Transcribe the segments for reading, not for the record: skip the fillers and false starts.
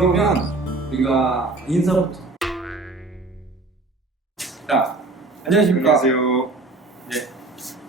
그러면 우리가 인사부터. 자, 안녕하십니까. 안녕하세요. 네,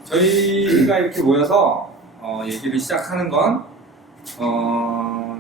저희가 이렇게 모여서 얘기를 시작하는 건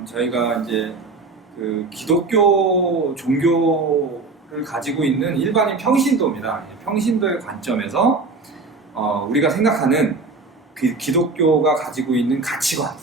저희가 이제 그 기독교 종교를 가지고 있는 일반인 평신도입니다. 평신도의 관점에서 우리가 생각하는 그 기독교가 가지고 있는 가치관,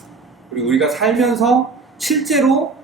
그리고 우리가 살면서 실제로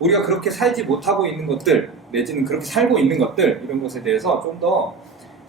우리가 그렇게 살지 못하고 있는 것들, 내지는 그렇게 살고 있는 것들, 이런 것에 대해서 좀 더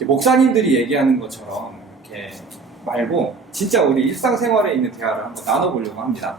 목사님들이 얘기하는 것처럼 이렇게 말고 진짜 우리 일상생활에 있는 대화를 한번 나눠보려고 합니다.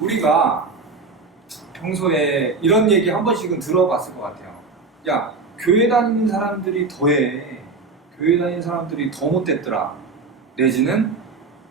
우리가 평소에 이런 얘기 한 번씩은 들어봤을 것 같아요. 야, 교회 다니는 사람들이 더해. 교회 다니는 사람들이 더 못됐더라. 내지는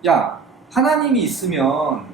야, 하나님이 있으면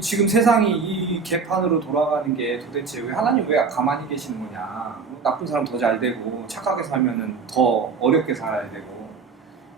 지금 세상이 이 개판으로 돌아가는 게 도대체 왜 하나님 왜 가만히 계시는 거냐. 나쁜 사람 더 잘 되고 착하게 살면은 더 어렵게 살아야 되고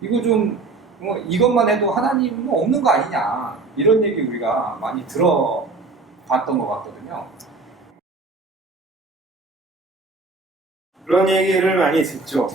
이거 좀 이것만 해도 하나님은 없는 거 아니냐, 이런 얘기 우리가 많이 들어봤던 것 같거든요. 그런 얘기를 많이 듣죠.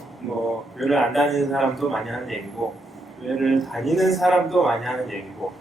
교회를 안 다니는 사람도 많이 하는 얘기고, 교회를 다니는 사람도 많이 하는 얘기고,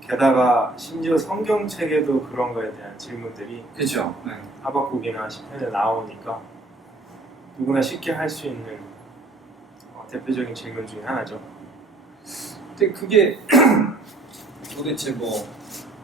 게다가 심지어 성경책에도 그런 거에 대한 질문들이 그렇죠. 네. 하박국이나 시편에 나오니까 누구나 쉽게 할 수 있는 대표적인 질문 중에 하나죠. 근데 그게 도대체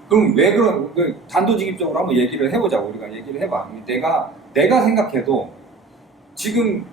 그럼 왜 그런, 단도직입적으로 한번 얘기를 해보자고. 우리가 얘기를 해봐. 내가 생각해도 지금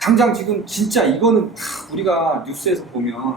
당장 지금 진짜 이거는 우리가 뉴스에서 보면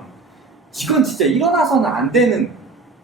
이건 진짜 일어나서는 안 되는,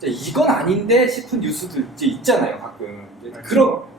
이건 아닌데 싶은 뉴스들 이제 있잖아요, 가끔.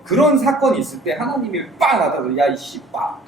그런 사건이 있을 때 하나님이 빵 나타나서 야 이씨 빡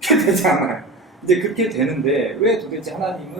이렇게 되잖아요. 이제 그렇게 되는데 왜 도대체 하나님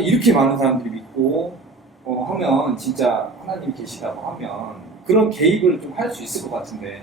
이렇게 많은 사람들이 믿고 하면 진짜 하나님이 계시다고 하면 그런 개입을 좀 할 수 있을 것 같은데,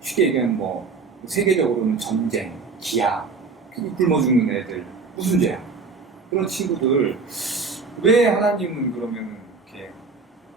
쉽게 얘기하면 세계적으로는 전쟁, 기아, 굶어 죽는 애들, 무슨 죄야? 그런 친구들 왜 하나님은 그러면 이렇게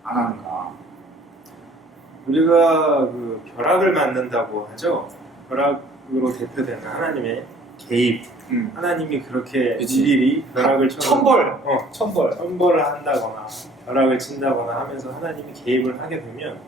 안 하는가? 우리가 그 벼락을 맞는다고 하죠. 벼락으로 대표되는 하나님의 개입. 하나님이 그렇게 그치. 일일이 벼락을 천벌을 한다거나 벼락을 친다거나 하면서 하나님이 개입을 하게 되면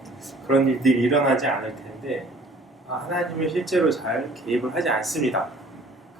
그런 일들이 일어나지 않을 텐데, 하나님은 실제로 잘 개입을 하지 않습니다.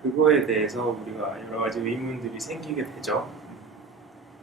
그거에 대해서 우리가 여러 가지 의문들이 생기게 되죠.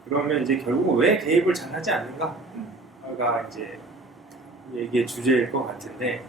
그러면 이제 결국 왜 개입을 잘 하지 않는가가 이제 얘기의 주제일 것 같은데,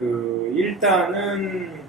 일단은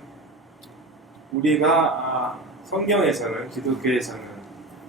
우리가 성경에서는, 기독교에서는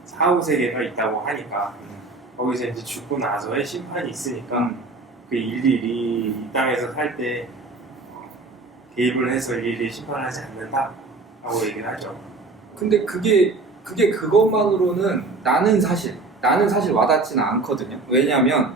사후세계가 있다고 하니까 거기서 이제 죽고 나서의 심판이 있으니까 그 일일이 이 땅에서 살 때 개입을 해서 일일이 심판하지 않는다 라고 얘기를 하죠. 근데 그게 그것만으로는 나는 사실 와닿지는 않거든요. 왜냐하면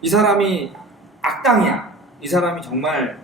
이 사람이 악당이야. 이 사람이 정말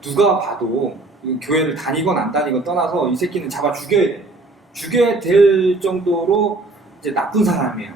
누가 봐도 교회를 다니건 안 다니건 떠나서 이 새끼는 잡아 죽여야 돼. 죽여야 될 정도로 이제 나쁜 사람이에요.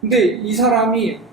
근데 이 사람이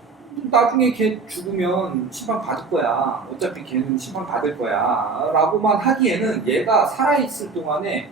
나중에 걔 죽으면 심판 받을 거야. 어차피 걔는 심판 받을 거야. 라고만 하기에는 얘가 살아있을 동안에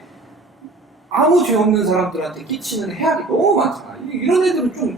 아무 죄 없는 사람들한테 끼치는 해악이 너무 많잖아. 이런 애들은 좀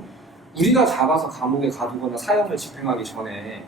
우리가 잡아서 감옥에 가두거나 사형을 집행하기 전에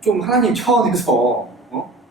좀 하나님 차원에서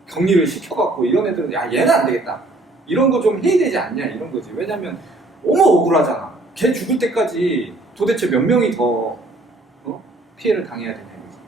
격리를 시켜갖고, 이런 애들은 야 얘는 안 되겠다, 이런 거 좀 해야 되지 않냐, 이런 거지. 왜냐면 너무 억울하잖아. 걔 죽을 때까지 도대체 몇 명이 더 피해를 당해야 되냐 이거지.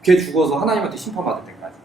걔 죽어서 하나님한테 심판받을 때까지.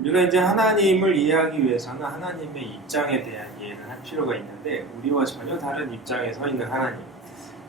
우리가 이제 하나님을 이해하기 위해서는 하나님의 입장에 대한 이해를 할 필요가 있는데, 우리와 전혀 다른 입장에 서 있는 하나님.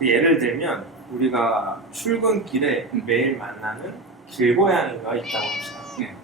예를 들면 우리가 출근길에 매일 만나는 길고양이가 있다고 합시다. 네.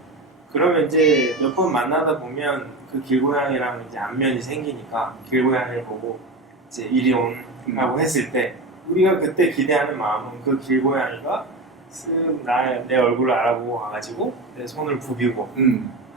그러면 이제 몇 번 만나다 보면 그 길고양이랑 이제 안면이 생기니까 길고양이를 보고 이제 이리 온라고 했을 때, 우리가 그때 기대하는 마음은 그 길고양이가 쓱 내 얼굴을 알아보고 와가지고 내 손을 부비고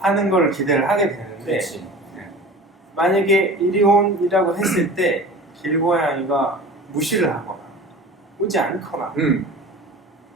하는 걸 기대를 하게 되는데, 만약에 이리 온이라고 했을 때 길고양이가 무시를 하거나 오지 않거나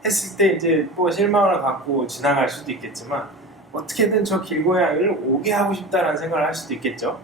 했을 때 이제 뭐 실망을 갖고 지나갈 수도 있겠지만 어떻게든 저 길고양이를 오게 하고 싶다라는 생각을 할 수도 있겠죠.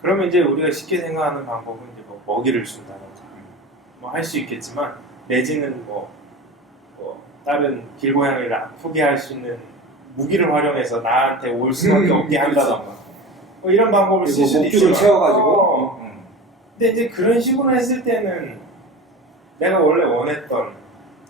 그러면 이제 우리가 쉽게 생각하는 방법은 이제 뭐 먹이를 준다든가 뭐 할 수 있겠지만 내지는 뭐 다른 길고양이를 아프게 할 수 있는 무기를 활용해서 나한테 올 수밖에 없게 한다던가 뭐 이런 방법을 쓸 수도 목줄을 있지만 채워가지고 근데 이제 그런 식으로 했을 때는 내가 원래 원했던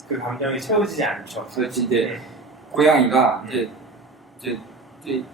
그 감정이 채워지지 않죠. 그렇지. 이제 고양이가 이제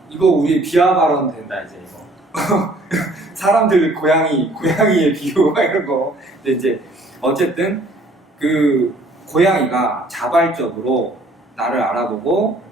이거 우리 비하 발언 된다 이제 이거 사람들 고양이의 비유 막 이런 거. 근데 이제 어쨌든 그 고양이가 자발적으로 나를 알아보고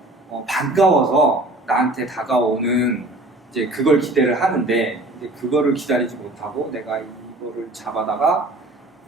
반가워서 나한테 다가오는 이제 그걸 기대를 하는데 이제 그거를 기다리지 못하고 내가 이거를 잡아다가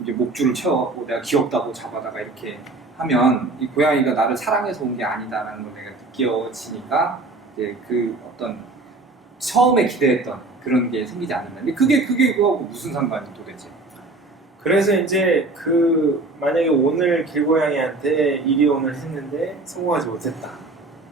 이제 목줄을 채워갖고 내가 귀엽다고 잡아다가 이렇게 하면 이 고양이가 나를 사랑해서 온 게 아니다라는 걸 내가 느껴지니까 이제 그 어떤 처음에 기대했던 그런 게 생기지 않는다. 근데 그게 그거하고 무슨 상관이 도대체? 그래서 이제 만약에 오늘 길고양이한테 이리온을 했는데 성공하지 못했다.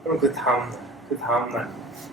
그럼 그 다음날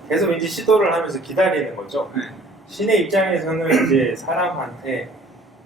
계속 이제 시도를 하면서 기다리는 거죠. 네. 신의 입장에서는 이제 사람한테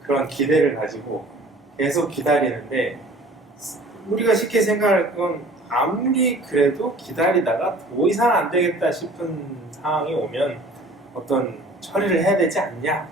그런 기대를 가지고 계속 기다리는데 우리가 쉽게 생각할 건 아무리 그래도 기다리다가 더 이상 안 되겠다 싶은 상황이 오면 어떤 처리를 해야 되지 않냐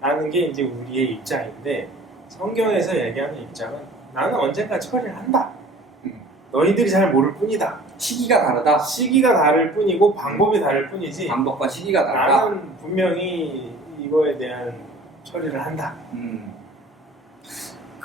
라는 게 이제 우리의 입장인데 성경에서 얘기하는 입장은 나는 언젠가 처리를 한다. 너희들이 잘 모를 뿐이다. 시기가 다르다. 시기가 다를 뿐이고 방법이 다를 뿐이지 방법과 시기가 다르다. 나는 분명히 이거에 대한 처리를 한다.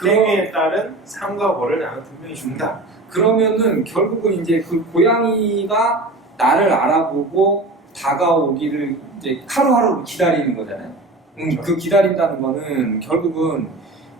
행위에 따른 상과 벌을 나는 분명히 준다. 그러면은 결국은 이제 그 고양이가 나를 알아보고 다가오기를 이제 하루하루 기다리는 거잖아요. 그렇죠. 그 기다린다는 거는 결국은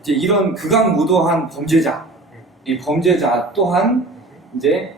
이제 이런 극악무도한 범죄자, 이 범죄자 또한 이제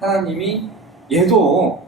하나님이 얘도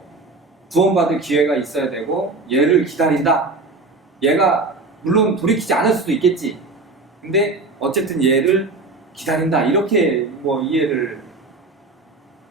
구원받을 기회가 있어야 되고 얘를 기다린다. 얘가 물론 돌이키지 않을 수도 있겠지. 근데 어쨌든 얘를 기다린다. 이렇게 뭐 이해를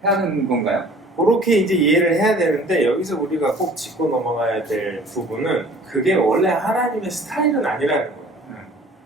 해야 하는 건가요? 그렇게 이제 이해를 해야 되는데 여기서 우리가 꼭 짚고 넘어가야 될 부분은 그게 원래 하나님의 스타일은 아니라는 거예요.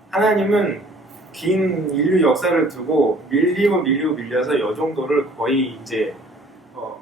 하나님은 긴 인류 역사를 두고 밀리고 밀려서 이 정도를 거의 이제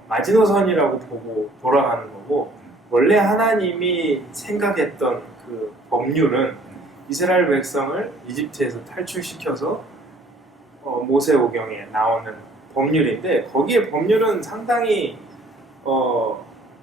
마지노선이라고 보고 돌아가는 거고 원래 하나님이 생각했던 그 법률은 이스라엘 백성을 이집트에서 탈출시켜서 모세오경에 나오는 법률인데 거기에 법률은 상당히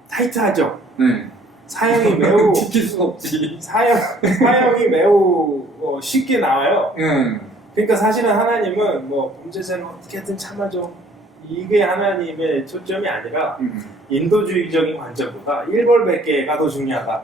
타이트하죠. 네. 사형이 매우 지킬 수가 없지. 사형이 매우 쉽게 나와요. 응. 그러니까 사실은 하나님은 뭐 범죄자는 어떻게든 참아줘 이게 하나님의 초점이 아니라 인도주의적인 관점보다 일벌백계가 더 중요하다.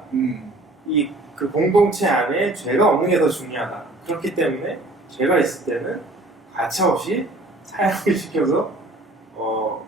이 그 공동체 안에 죄가 없는 게 더 중요하다. 그렇기 때문에 죄가 있을 때는 가차없이 사형을 시켜서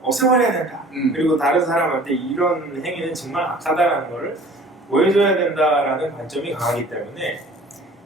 없애버려야 된다. 그리고 다른 사람한테 이런 행위는 정말 악하다라는 것을 보여줘야 된다라는 관점이 강하기 때문에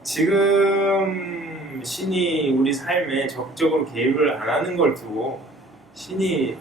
지금 신이 우리 삶에 적극적으로 개입을 안 하는 걸 두고 신이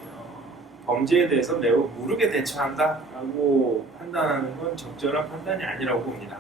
범죄에 대해서 매우 무르게 대처한다라고 판단하는 건 적절한 판단이 아니라고 봅니다.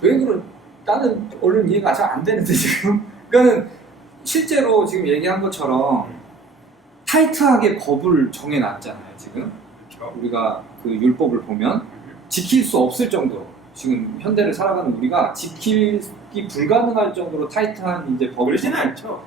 왜 그런? 나는 얼른 이해가 잘 안 되는데 지금. 그러니까는 실제로 지금 얘기한 것처럼 타이트하게 법을 정해놨잖아요. 지금 그렇죠? 우리가 그 율법을 보면 지킬 수 없을 정도로 지금 현대를 살아가는 우리가 지키기 불가능할 정도로 타이트한 이제 법을 그러지는 않죠.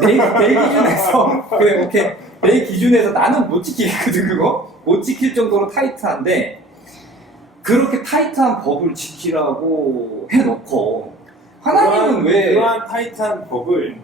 내 기준에서 그래 오케이 내 기준에서 나는 못 지키거든 그거 못 지킬 정도로 타이트한데 그렇게 타이트한 법을 지키라고 해놓고 하나님은 왜 그러한 타이트한 법을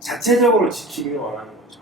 자체적으로 지키기를 원하는 거죠.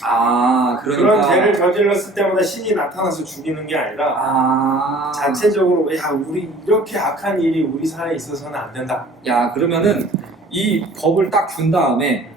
그러니까 그런 죄를 저질렀을 때마다 신이 나타나서 죽이는 게 아니라 자체적으로 야 우리 이렇게 악한 일이 우리 사회에 있어서는 안 된다. 야 그러면은 이 법을 딱 준 다음에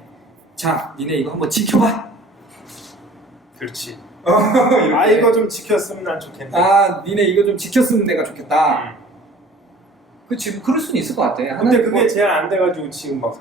자 니네 이거 한번 지켜봐. 그렇지. 이렇게. 이거 좀 지켰으면 난 좋겠다. 니네 이거 좀 지켰으면 내가 좋겠다. 그치, 그럴 수는 있을 것 같아. 근데 하나님 그게 제한 안 돼가지고 지금 막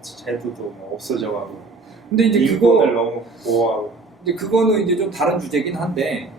제도도 막 없어져가고 근데 이제 인권을 너무 보호하고. 이제 그거는 이제 좀 다른 주제긴 한데,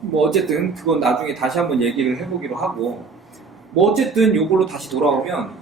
뭐 어쨌든 그건 나중에 다시 한번 얘기를 해보기로 하고, 뭐 어쨌든 요걸로 다시 돌아오면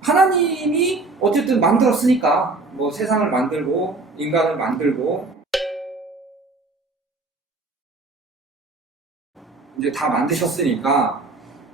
하나님이 어쨌든 만들었으니까 뭐 세상을 만들고 인간을 만들고 이제 다 만드셨으니까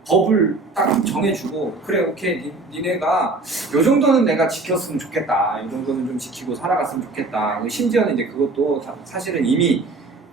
법을 딱 정해주고, 그래 오케이 니네가 요 정도는 내가 지켰으면 좋겠다, 이 정도는 좀 지키고 살아갔으면 좋겠다. 심지어는 이제 그것도 사실은 이미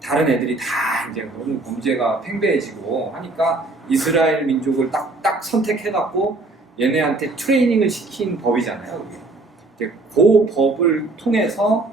다른 애들이 다 이제 너무 범죄가 팽배해지고 하니까 이스라엘 민족을 딱 선택해갖고 얘네한테 트레이닝을 시킨 법이잖아요. 그게. 이제 그 법을 통해서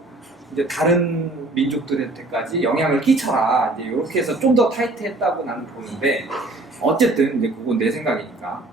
이제 다른 민족들한테까지 영향을 끼쳐라, 이제 이렇게 해서 좀 더 타이트했다고 나는 보는데, 어쨌든 이제 그건 내 생각이니까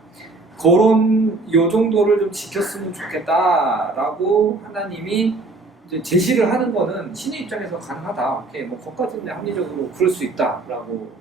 그런 요 정도를 좀 지켰으면 좋겠다라고 하나님이 이제 제시를 하는 거는 신의 입장에서 가능하다. 오케이, 뭐 그것까지는 합리적으로 그럴 수 있다라고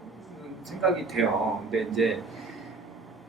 생각이 돼요. 근데 이제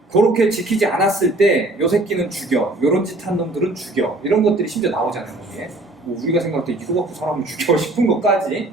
그렇게 지키지 않았을 때 요 새끼는 죽여, 요런 짓 한 놈들은 죽여, 이런 것들이 심지어 나오잖아요. 거기에 뭐 우리가 생각할 때 이거 갖고 사람을 죽여 싶은 것까지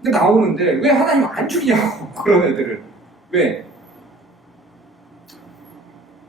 근데 나오는데 왜 하나님 안 죽이냐고. 그런 애들을 왜?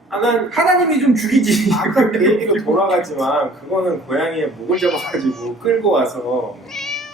하나님이 좀 죽이지. 아까 그 얘기로 돌아가지만 그거는 고양이의 목을 잡아가지고 끌고 와서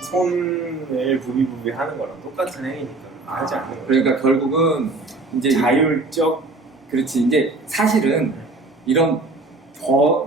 손을 부비부비 하는 거랑 똑같은 행위니까 하지 않는 거죠. 그러니까 결국은 이제 자율적. 그렇지. 이제 사실은 이런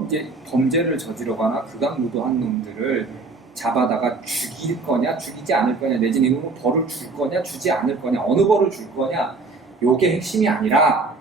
이제 범죄를 저지르거나 극악무도한 놈들을 잡아다가 죽일 거냐 죽이지 않을 거냐, 내지는 이놈은 벌을 줄 거냐 주지 않을 거냐, 어느 벌을 줄 거냐, 요게 핵심이 아니라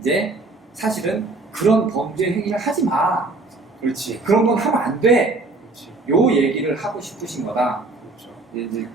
이제 사실은 그런 범죄 행위를 하지 마. 그렇지. 그런 건 하면 안 돼. 그렇지. 요 얘기를 하고 싶으신 거다. 그렇죠. 이제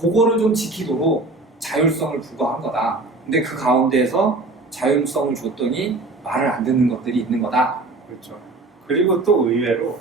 그거를 좀 지키도록 자율성을 부과한 거다. 근데 그 가운데에서 자율성을 줬더니 말을 안 듣는 것들이 있는 거다. 그렇죠. 그리고 또 의외로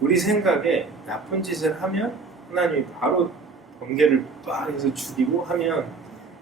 우리 생각에 나쁜 짓을 하면 하나님이 바로 번개를 빡 해서 죽이고 하면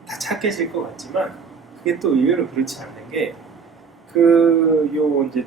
다 착해질 것 같지만, 그게 또 의외로 그렇지 않는 게, 요 이제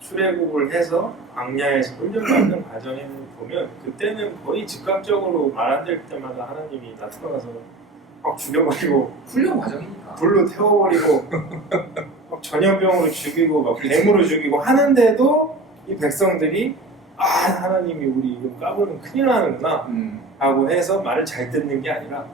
출애굽을 해서 광야에서 훈련받는 과정에 보면 그때는 거의 즉각적으로 말 안 될 때마다 하나님이 나타나서 막 죽여버리고 훈련 과정이니까. 불로 태워버리고 막 전염병으로 죽이고 막 뱀으로 죽이고 하는데도 이 백성들이 하나님이 우리 이거 까불면 큰일 나는구나 하고 해서 말을 잘 듣는 게 아니라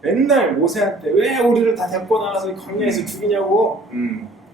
맨날 모세한테 왜 우리를 다 데리고 나와서 광야에서 죽이냐고.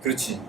그렇지.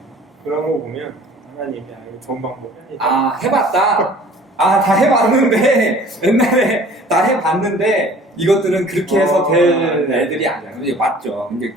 그런 거 보면 하나님이 이거 좋은 방법이 아니다. 해봤다. 다 해봤는데 옛날에 다 해봤는데 이것들은 그렇게 해서 될 애들이 아니야. 근데 맞죠. 근데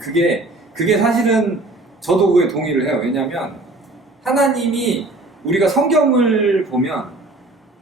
그게 사실은 저도 그에 동의를 해요. 왜냐하면 하나님이 우리가 성경을 보면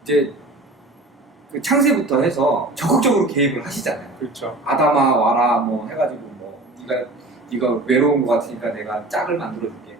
이제 그 창세부터 해서 적극적으로 개입을 하시잖아요. 그렇죠. 아담아 와라 뭐 해가지고 뭐 네가 외로운 것 같으니까 내가 짝을 만들어줄게.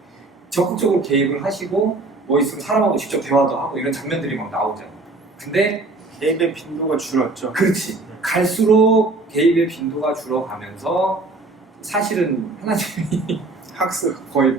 적극적으로 개입을 하시고 뭐 있으면 사람하고 직접 대화도 하고 이런 장면들이 막 나오잖아요. 근데 개입의 빈도가 줄었죠. 그렇지. 갈수록 개입의 빈도가 줄어가면서 사실은 하나님이 학습 거의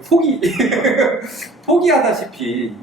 포기하다시피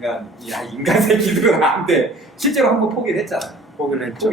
인간 새끼들은 안 돼. 실제로 한번 포기를 했잖아요. 포기를 했죠.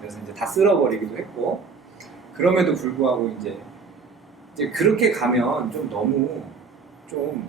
그래서 이제 다 쓸어버리기도 했고, 그럼에도 불구하고 이제 그렇게 가면 좀 너무 좀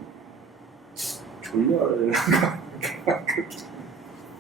졸렬한 거.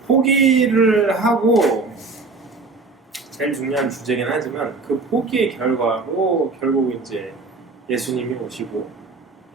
포기를 하고 제일 중요한 주제긴 하지만 그 포기의 결과로 결국 이제 예수님이 오시고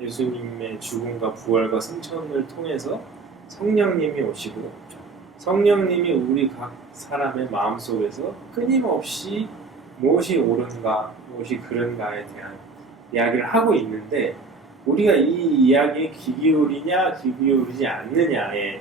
예수님의 죽음과 부활과 승천을 통해서 성령님이 오시고 성령님이 우리 각 사람의 마음속에서 끊임없이 무엇이 옳은가 무엇이 그른가에 대한 이야기를 하고 있는데, 우리가 이 이야기에 귀 기울이냐 귀 기울이지 않느냐에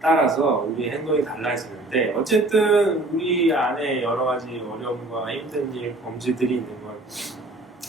따라서 우리의 행동이 달라지는데, 어쨌든 우리 안에 여러 가지 어려움과 힘든 일, 범죄들이 있는 건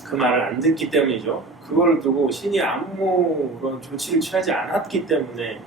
그 말을 안 듣기 때문이죠. 그걸 두고 신이 아무런 조치를 취하지 않았기 때문에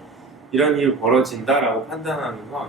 이런 일이 벌어진다라고 판단하는 건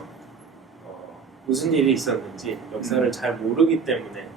무슨 일이 있었는지 역사를 잘 모르기 때문에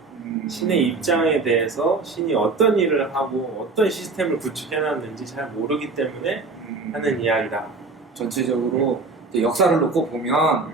신의 입장에 대해서 신이 어떤 일을 하고 어떤 시스템을 구축해놨는지 잘 모르기 때문에 하는 이야기다. 전체적으로 이제 역사를 놓고 보면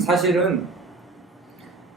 사실은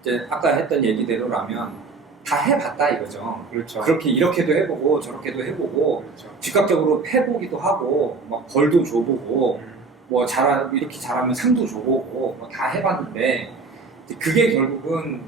이제 아까 했던 얘기대로라면 다 해봤다 이거죠. 그렇죠. 그렇게 이렇게도 해보고 저렇게도 해보고 그렇죠. 즉각적으로 해보기도 하고 막 벌도 줘보고 뭐 이렇게 잘하면 상도 줘보고 뭐 다 해봤는데 그게 결국은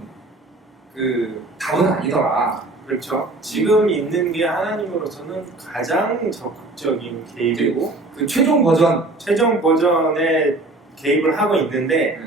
그 답은 아니더라. 그렇죠. 지금 있는 게 하나님으로서는 가장 적극적인 개입이고 그 최종 버전 최종 버전에 개입을 하고 있는데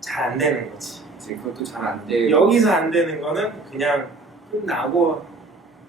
잘 안 되는 거지. 이제 그것도 잘 안 돼. 여기서 안 되는 거는 그냥 끝나고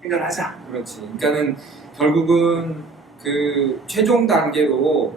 해결하자. 그렇지. 그러니까는 결국은 그 최종 단계로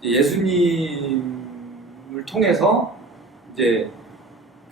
이제 예수님을 통해서 이제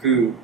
그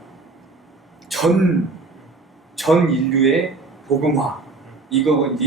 전 인류의 복음화 이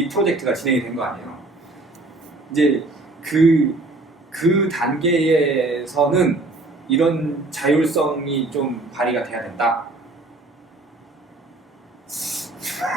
프로젝트가 진행이 된 거 아니에요. 이제 그 단계에서는 이런 자율성이 좀 발휘가 돼야 된다.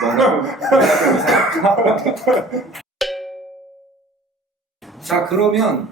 뭔가 좀 이상하다. 자 그러면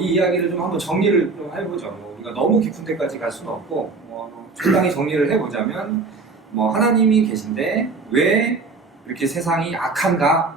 이 이야기를 좀 한번 정리를 좀 해보죠. 뭐 우리가 너무 깊은 데까지 갈 수는 없고 적당히 정리를 해보자면 뭐 하나님이 계신데 왜 이렇게 세상이 악한가?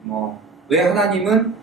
뭐 왜 하나님은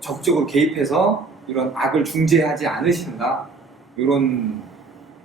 적극적으로 개입해서 이런 악을 중재하지 않으시는가? 이런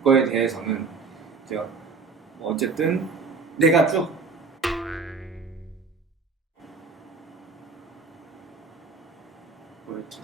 거에 대해서는 이제 뭐 어쨌든 내가 쭉 뭐였죠?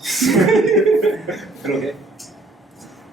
그러게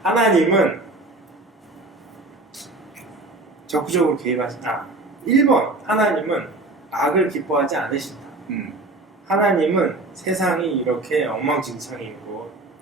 하나님은 적극적으로 개입하신다. 1번 하나님은 악을 기뻐하지 않으신다. 하나님은 세상이 이렇게 엉망진창인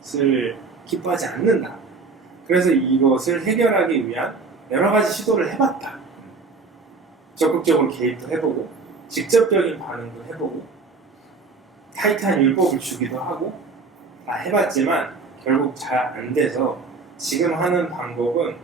것을 기뻐하지 않는다. 그래서 이것을 해결하기 위한 여러 가지 시도를 해봤다. 적극적으로 개입도 해보고 직접적인 반응도 해보고 타이트한 율법을 주기도 하고 다 해봤지만 결국 잘 안 돼서 지금 하는 방법은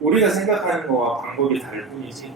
우리가 생각하는 거와 방법이 다를 뿐이지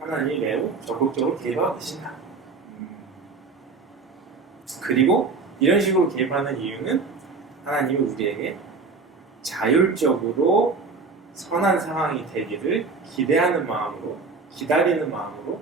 하나님이 매우 적극적으로 개입하고 계신다. 그리고 이런 식으로 개입하는 이유는 하나님이 우리에게 자율적으로 선한 상황이 되기를 기대하는 마음으로 기다리는 마음으로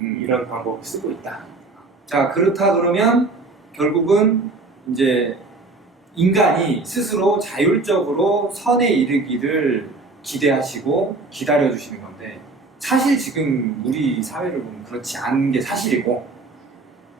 이런 방법을 쓰고 있다. 자 그렇다 그러면 결국은 이제 인간이 스스로 자율적으로 선에 이르기를 기대하시고 기다려주시는 건데 사실 지금 우리 사회를 보면 그렇지 않은 게 사실이고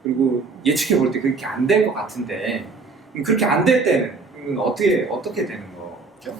그리고 예측해 볼 때 그렇게 안 될 것 같은데 그렇게 안 될 때는 어떻게 되는 거죠?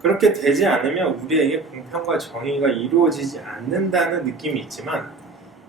그렇게 되지 않으면 우리에게 공평과 정의가 이루어지지 않는다는 느낌이 있지만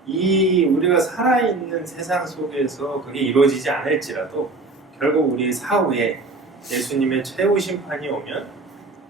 우리가 살아있는 세상 속에서 그게 이루어지지 않을지라도 결국 우리 사후에 예수님의 최후 심판이 오면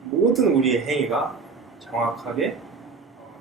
모든 우리의 행위가 정확하게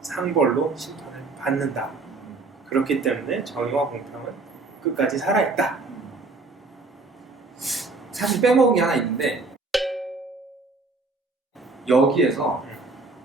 상벌로 심판을 받는다. 그렇기 때문에 정의와 공평은 끝까지 살아있다. 사실 빼먹은 게 하나 있는데 여기에서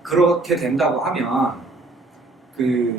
그렇게 된다고 하면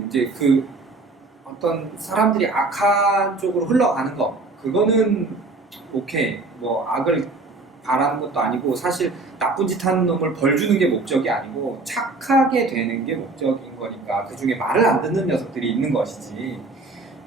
이제 어떤 사람들이 악한 쪽으로 흘러가는 거 그거는 오케이 뭐 악을 바라는 것도 아니고 사실 나쁜 짓 하는 놈을 벌 주는 게 목적이 아니고 착하게 되는 게 목적인 거니까 그 중에 말을 안 듣는 녀석들이 있는 것이지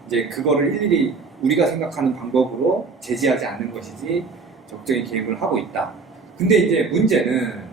이제 그거를 일일이 우리가 생각하는 방법으로 제지하지 않는 것이지 적극적인 개입을 하고 있다. 근데 이제 문제는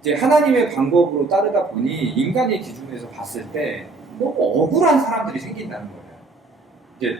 이제 하나님의 방법으로 따르다 보니 인간의 기준에서 봤을 때 너무 억울한 사람들이 생긴다는 거예요. 이제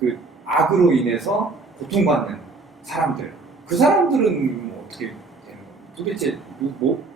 그 악으로 인해서 고통받는 사람들. 그 사람들은 뭐 어떻게 되는 거예요? 도대체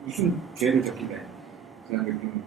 무슨 죄를 졌길래 그 사람들은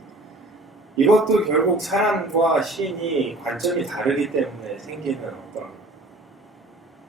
이것도 결국 사람과 신이 관점이 다르기 때문에 생기는 어떤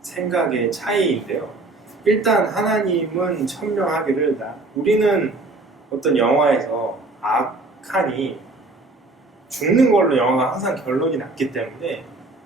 생각의 차이인데요. 일단 하나님은 천명하기를 우리는 어떤 영화에서 악한이 죽는 걸로 영화가 항상 결론이 났기 때문에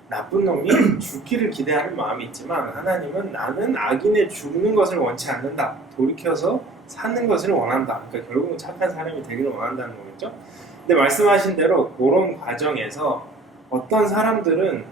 나쁜 놈이 죽기를 기대하는 마음이 있지만 하나님은 나는 악인의 죽는 것을 원치 않는다. 돌이켜서 사는 것을 원한다. 그러니까 결국은 착한 사람이 되기를 원한다는 거겠죠. 근데 말씀하신 대로 그런 과정에서 어떤 사람들은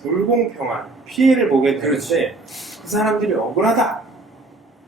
불공평한 피해를 보게 되는데 그 사람들이 억울하다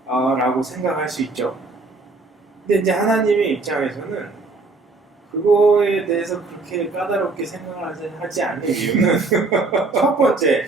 라고 생각할 수 있죠. 근데 이제 하나님의 입장에서는 그거에 대해서 그렇게 까다롭게 생각하지 않는 이유는 첫 번째,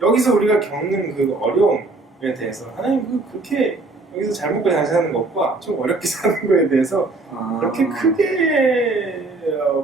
여기서 우리가 겪는 그 어려움에 대해서 하나님 그렇게 여기서 잘 먹고 잘 사는 것과 좀 어렵게 사는 거에 대해서 그렇게 크게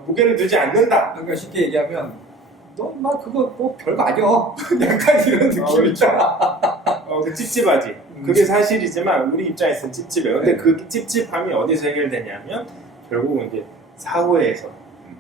무게를 두지 않는다. 그러니까 쉽게 얘기하면 너 막 그거 뭐 별거 아니야. 약간 이런 느낌 그렇죠. 있잖아. 그 찝찝하지. 그게 사실이지만 우리 입장에서는 찝찝해요. 근데 네. 그 찝찝함이 어디서 해결되냐면 결국은 이제 사후에서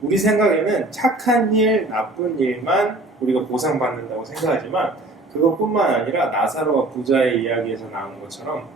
우리 생각에는 착한 일, 나쁜 일만 우리가 보상받는다고 생각하지만 그것뿐만 아니라 나사로와 부자의 이야기에서 나온 것처럼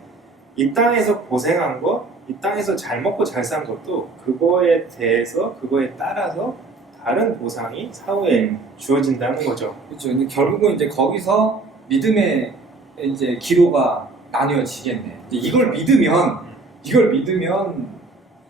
이 땅에서 고생한 것, 이 땅에서 잘 먹고 잘 산 것도 그거에 대해서 그거에 따라서 다른 보상이 사후에 주어진다는 거죠. 그렇죠. 근데 결국은 이제 거기서 믿음의 이제 기로가 나뉘어지겠네. 이제 이걸 믿으면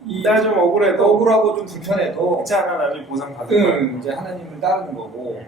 이따 좀 억울해도 억울하고 좀 불편해도 괜찮아, 나중에 보상 받을 거야. 이제 하나님을 따르는 거고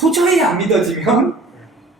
도저히 안 믿어지면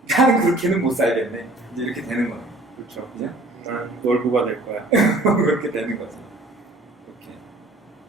나는 그렇게는 못 살겠네. 이제 이렇게 되는 거예요. 그렇죠. 그죠? 난 놀부가 될 거야. 그렇게 되는 거죠. 이렇게.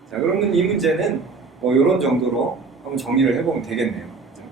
자, 그러면 이 문제는 뭐 이런 정도로 한번 정리를 해보면 되겠네요. 그죠?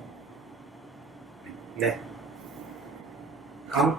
네.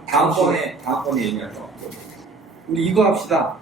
다음번에 얘기하죠. 우리 이거 합시다.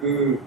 그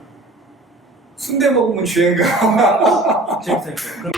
순대 먹으면 주행가. 재밌어요. 그럼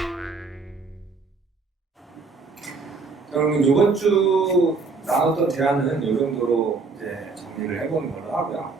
그러면 이번 주 나눴던 대화는 이 정도로 이제 정리를 해보는 걸로 하고요.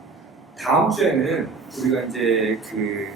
다음 주에는 우리가 이제 그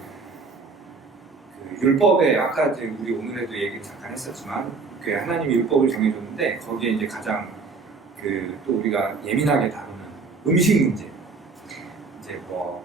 율법에 아까 이제 우리 오늘에도 얘기를 잠깐 했었지만 그 하나님이 율법을 정해줬는데 거기에 이제 가장 그 또 우리가 예민하게 다루는 음식 문제, 이제 뭐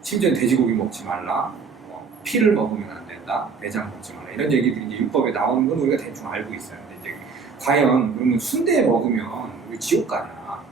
심지어 돼지고기 먹지 말라, 뭐 피를 먹으면 안 된다, 내장 먹지 말라 이런 얘기들이 이제 율법에 나오는 건 우리가 대충 알고 있어요. 근데 이제 과연 그러면 순대 먹으면 우리 지옥 가냐?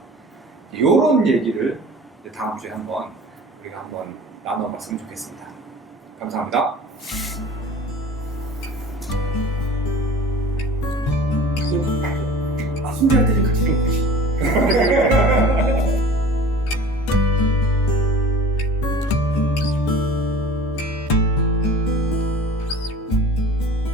이런 얘기를 이제 다음 주에 한번 우리가 한번 나눠봤으면 좋겠습니다. 감사합니다. 순대할 때좀 같이 좀 보시죠.